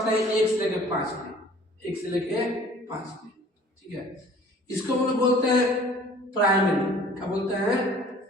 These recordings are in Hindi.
पढ़ते हैं 1 से लेकर 5 में, 1 से लेकर 5 में, ठीक है। इसको हम लोग बोलते हैं प्राइमरी। क्या बोलते हैं?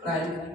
प्राइमरी।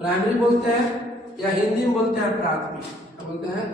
प्राइमरी बोलते हैं या हिंदी में बोलते हैं प्राथमिक। क्या बोलते हैं?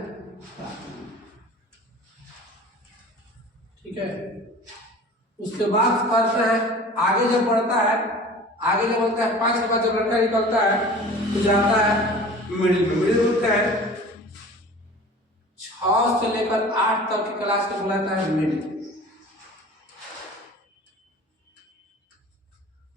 प्राथमिक, ठीक है। उसके बाद करता है आगे जब बढ़ता है, आगे जब बोलता है 5 के बाद जब लड़का निकलता है तो जाता है मिडिल में। मिडिल बोलता है 6 से लेकर 8 तक की क्लास को बुलाता है मिडिल।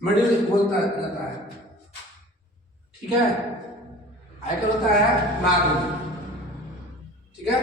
मिडिल बोलता जाता है, ठीक है। आगे होता है माध्यमिक, ठीक है।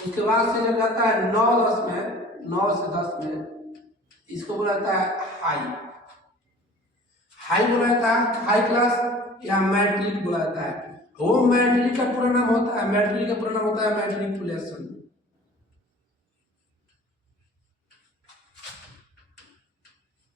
उसके बाद से जब जाता है 9-10 में, 9 से 10 में इसको बुलाता है हाई। हाई बुलाता है हाई क्लास या मैट्रिक बुलाता है। वो मैट्रिक का पूरा नाम होता है, मैट्रिक का पूरा नाम होता है मैट्रिकुलेशन।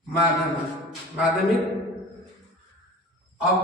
माध्यमिक, माध्यमिक। अब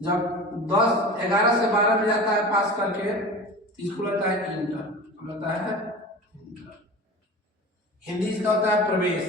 जब 11 से 12 में जाता है पास करके, इसको लगता है इंटर। लगता है इंटर। हिंदी इसका होता है प्रवेश,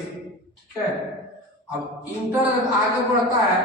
ठीक है। अब इंटर जब आगे बढ़ता है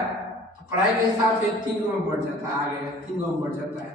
तो पढ़ाई के हिसाब से 3 में बढ़ जाता है, आगे 3 में बढ़ जाता है।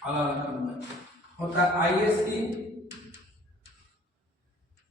अलग अलग में होता है ISC,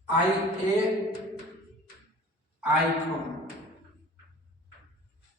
IA, ICOM,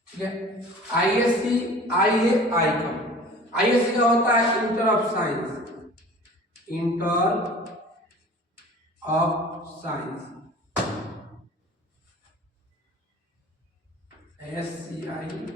ठीक है। ISC, IA, ICOM। ISC का होता है inter of science, inter of science, SCIENC।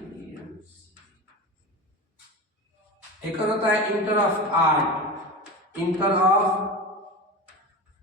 एक होता है inter of art, inter of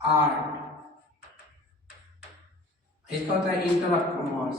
art. एक होता है inter of commerce,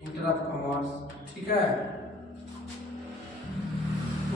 inter of commerce, ठीक है।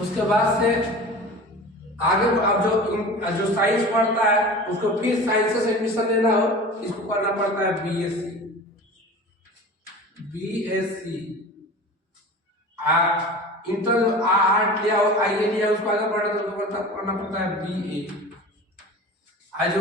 उसके बाद से आगे अब जो साइंस पढ़ता है उसको फिर साइंस से एडमिशन लेना हो, इसको करना पड़ता है BSc। इंटर आर्ट लिया हो, IA लिया, उसको आगे बढ़ना तो करना पड़ता है BA। जो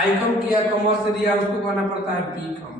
ICOM किया, कॉमर्स से दिया, उसको करना पड़ता है BCom,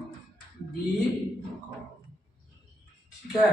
ठीक है।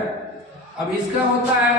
अब इसका होता है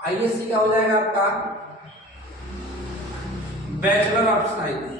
ISC का हो जाएगा आपका बैचलर ऑफ साइंस।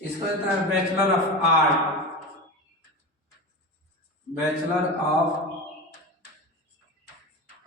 इसका होता है bachelor of art, bachelor of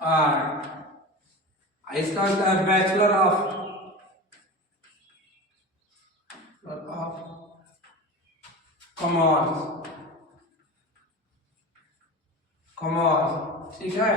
art. इसका होता है बैचलर ऑफ कॉमर्स, कॉमर्स, ठीक है।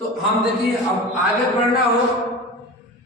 तो हम देखिए अब आगे बढ़ना हो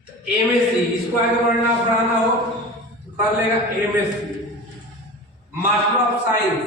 तो MSc, इसको आगे बढ़ना पढ़ाना हो तो कर लेगा MSc। Master of science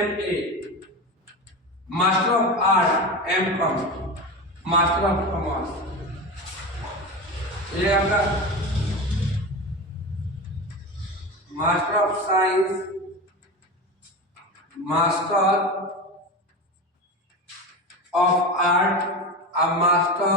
MA, master of art MCom, master of commerce. ये आपका master of science, master of art और मास्टर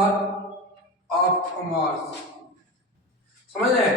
ऑफ कॉमर्स। समझ रहे?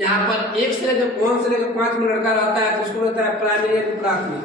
यहाँ पर 1 से लेकर 1 से लेकर 5 में लड़का रहता है तो उसको रहता है प्राइमरी यानी प्राथमिक,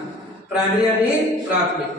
प्राइमरी यानी प्राथमिक।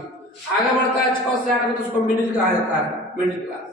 आगे बढ़ता है 6 से 8 में तो उसको मिडिल कहा जाता है, मिडिल क्लास।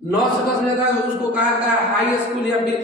9 से 10 में जाता है तो उसको कहा जाता है हाई स्कूल या फिर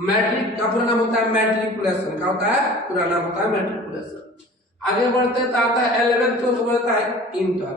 मैट्रिक का पूरा नाम होता है मैट्रिकुलेशन। क्या होता है? पूरा नाम होता है मैट्रिकुलेशन। आगे बढ़ते तो आता है 11th तो उसको बोलता है इंटर।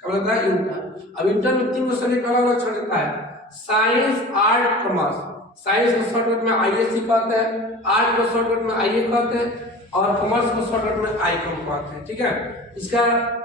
क्या बोलता है? इंटर। अब इंटर में 3 सब्जेक्ट अलग अलग छोड़ देता है, साइंस, आर्ट, कॉमर्स। साइंस को शॉर्टकट में ISC कहते हैं, आर्ट को शॉर्टकट में IA कहते हैं और कॉमर्स को शॉर्टकट में ICOM कहते हैं, ठीक है। इसका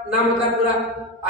नाम होता है पूरा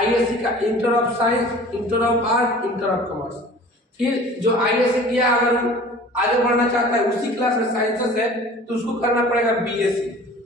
ISC का inter of science, inter of art, inter of commerce. फिर जो ISC किया अगर आगे बढ़ना चाहता है उसी क्लास में साइंसेस है तो उसको करना पड़ेगा BSc।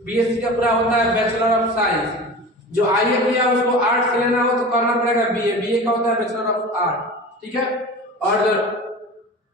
बीएससी का पूरा होता है बैचलर ऑफ साइंस। जो आईए भैया उसको आर्ट से लेना हो तो करना पड़ेगा बीए, बीए का होता है बैचलर ऑफ आर्ट, ठीक है। और जो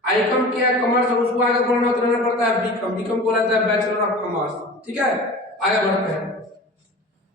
आईकॉम किया कॉमर्स उसको आगे बढ़ना तो लेना पड़ता है बीकॉम, बीकॉम को लेता है बैचलर ऑफ कॉमर्स, ठीक है। आगे बढ़ते हैं।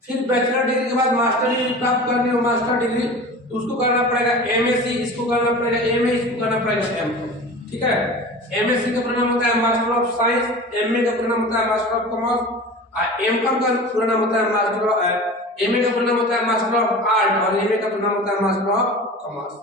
फिर बैचलर डिग्री के बाद मास्टर डिग्री प्राप्त करनी हो, मास्टर डिग्री तो उसको करना पड़ेगा एमएससी, इसको करना पड़ेगा एमए, इसको करना पड़ेगा एमकॉम, ठीक है। एमएससी का परिणाम होता है मास्टर ऑफ साइंस, एमए का परिणाम होता है मास्टर ऑफ कॉमर्स, और एमकॉम का परिणाम होता है मास्टर ऑफ एमए का परिणाम होता है मास्टर ऑफ आर्ट, और एमए का परिणाम होता है मास्टर ऑफ कॉमर्स,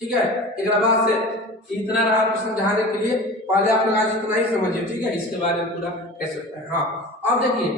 ठीक है। एक बाद से इतना रहा आपको समझाने के लिए, पहले आप लोग आज इतना ही समझिए, ठीक है। इसके बारे में पूरा कह सकते हैं। हाँ अब देखिए